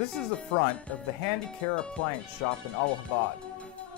This is the front of the Handicare Appliance shop in Allahabad.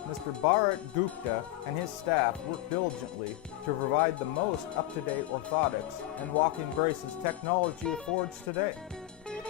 Mr. Bharat Gupta and his staff work diligently to provide the most up-to-date orthotics and walking braces technology affords today.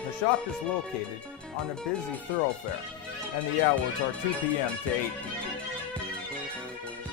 The shop is located on a busy thoroughfare, and the hours are 2 p.m. to 8 p.m.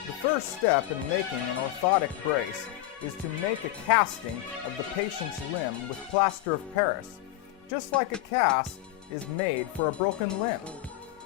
The first step in making an orthotic brace is to make a casting of the patient's limb with plaster of Paris, just like a cast is made for a broken limb.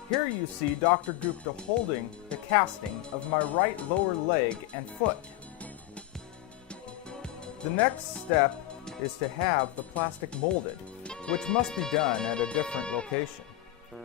Here you see Dr. Gupta holding the casting of my right lower leg and foot. The next step is to have the plastic molded, which must be done at a different location.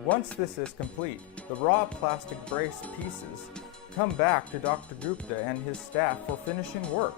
Once this is complete, the raw plastic brace pieces come back to Dr. Gupta and his staff for finishing work.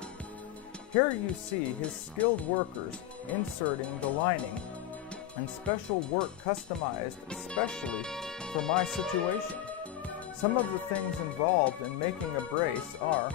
Here you see his skilled workers inserting the lining and special work customized especially for my situation. Some of the things involved in making a brace are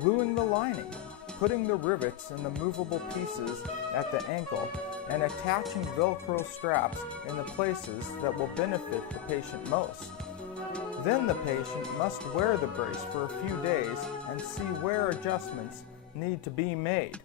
gluing the lining, putting the rivets in the movable pieces at the ankle, and attaching Velcro straps in the places that will benefit the patient most. Then the patient must wear the brace for a few days and see where adjustments need to be made.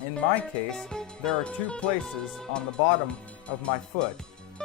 In my case, there are 2 places on the bottom of my foot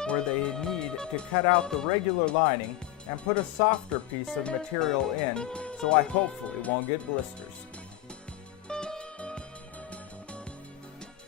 where they need to cut out the regular lining and put a softer piece of material in, so I hopefully won't get blisters.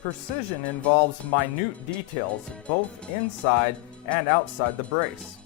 Precision involves minute details both inside and outside the brace.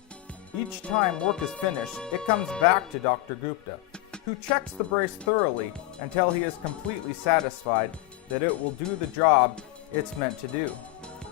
Each time work is finished, it comes back to Dr. Gupta, who checks the brace thoroughly until he is completely satisfied that it will do the job it's meant to do.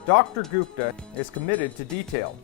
Dr. Gupta is committed to detail.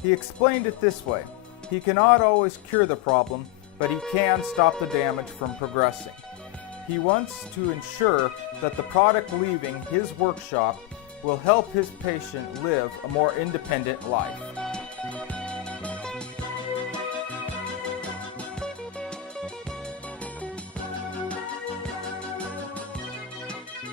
He explained it this way: he cannot always cure the problem, but he can stop the damage from progressing. He wants to ensure that the product leaving his workshop will help his patient live a more independent life.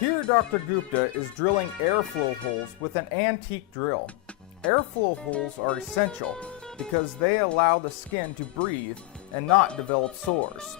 Here Dr. Gupta is drilling airflow holes with an antique drill. Airflow holes are essential because they allow the skin to breathe and not develop sores.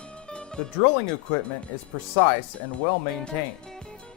The drilling equipment is precise and well maintained.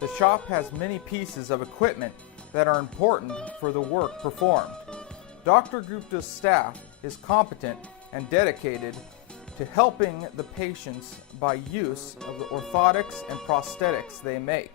The shop has many pieces of equipment that are important for the work performed. Dr. Gupta's staff is competent and dedicated to helping the patients by use of the orthotics and prosthetics they make.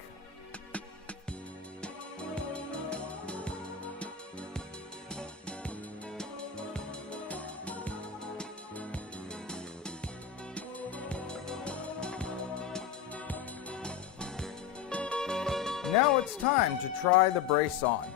Now it's time to try the brace on.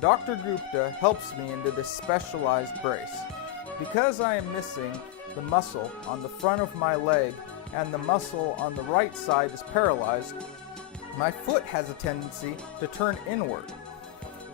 Dr. Gupta helps me into this specialized brace. Because I am missing the muscle on the front of my leg and the muscle on the right side is paralyzed, my foot has a tendency to turn inward.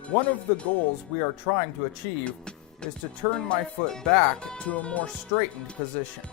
One of the goals we are trying to achieve is to turn my foot back to a more straightened position.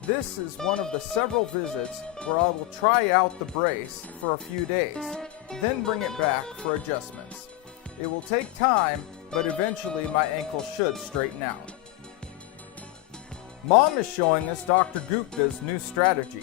This is one of the several visits where I will try out the brace for a few days, then bring it back for adjustments. It will take time, but eventually my ankle should straighten out. Mom is showing us Dr. Gupta's new strategy.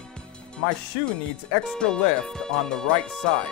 My shoe needs extra lift on the right side,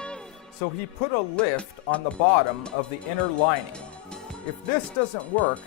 so he put a lift on the bottom of the inner lining. If this doesn't work,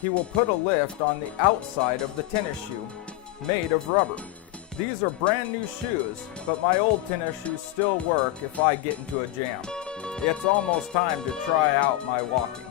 he will put a lift on the outside of the tennis shoe, made of rubber. These are brand new shoes, but my old tennis shoes still work if I get into a jam. It's almost time to try out my walking.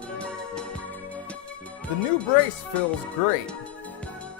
The new brace feels great.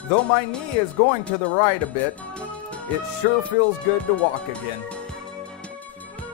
Though my knee is going to the right a bit, it sure feels good to walk again.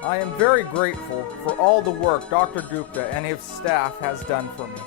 I am very grateful for all the work Dr. Gupta and his staff has done for me.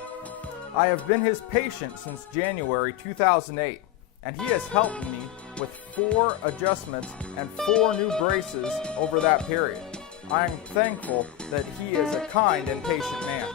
I have been his patient since January 2008, and he has helped me with 4 adjustments and 4 new braces over that period. I am thankful that he is a kind and patient man.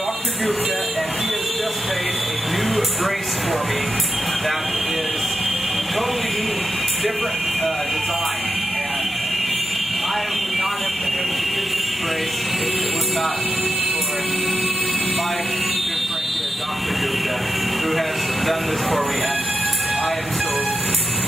Dr. Gupta, and he has just made a new brace for me that is totally different design. And I would not have been able to get this brace if it was not for my good friend here, Dr. Gupta, who has done this for me. And I am so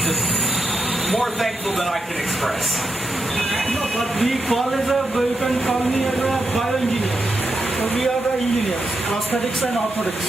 just more thankful than I can express. No, but we call as you can call me as a bioengineer. So we are the engineers, prosthetics and orthotics.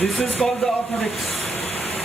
This is called the orthotics.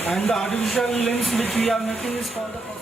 And the artificial limbs which we are making is called the prosthetics.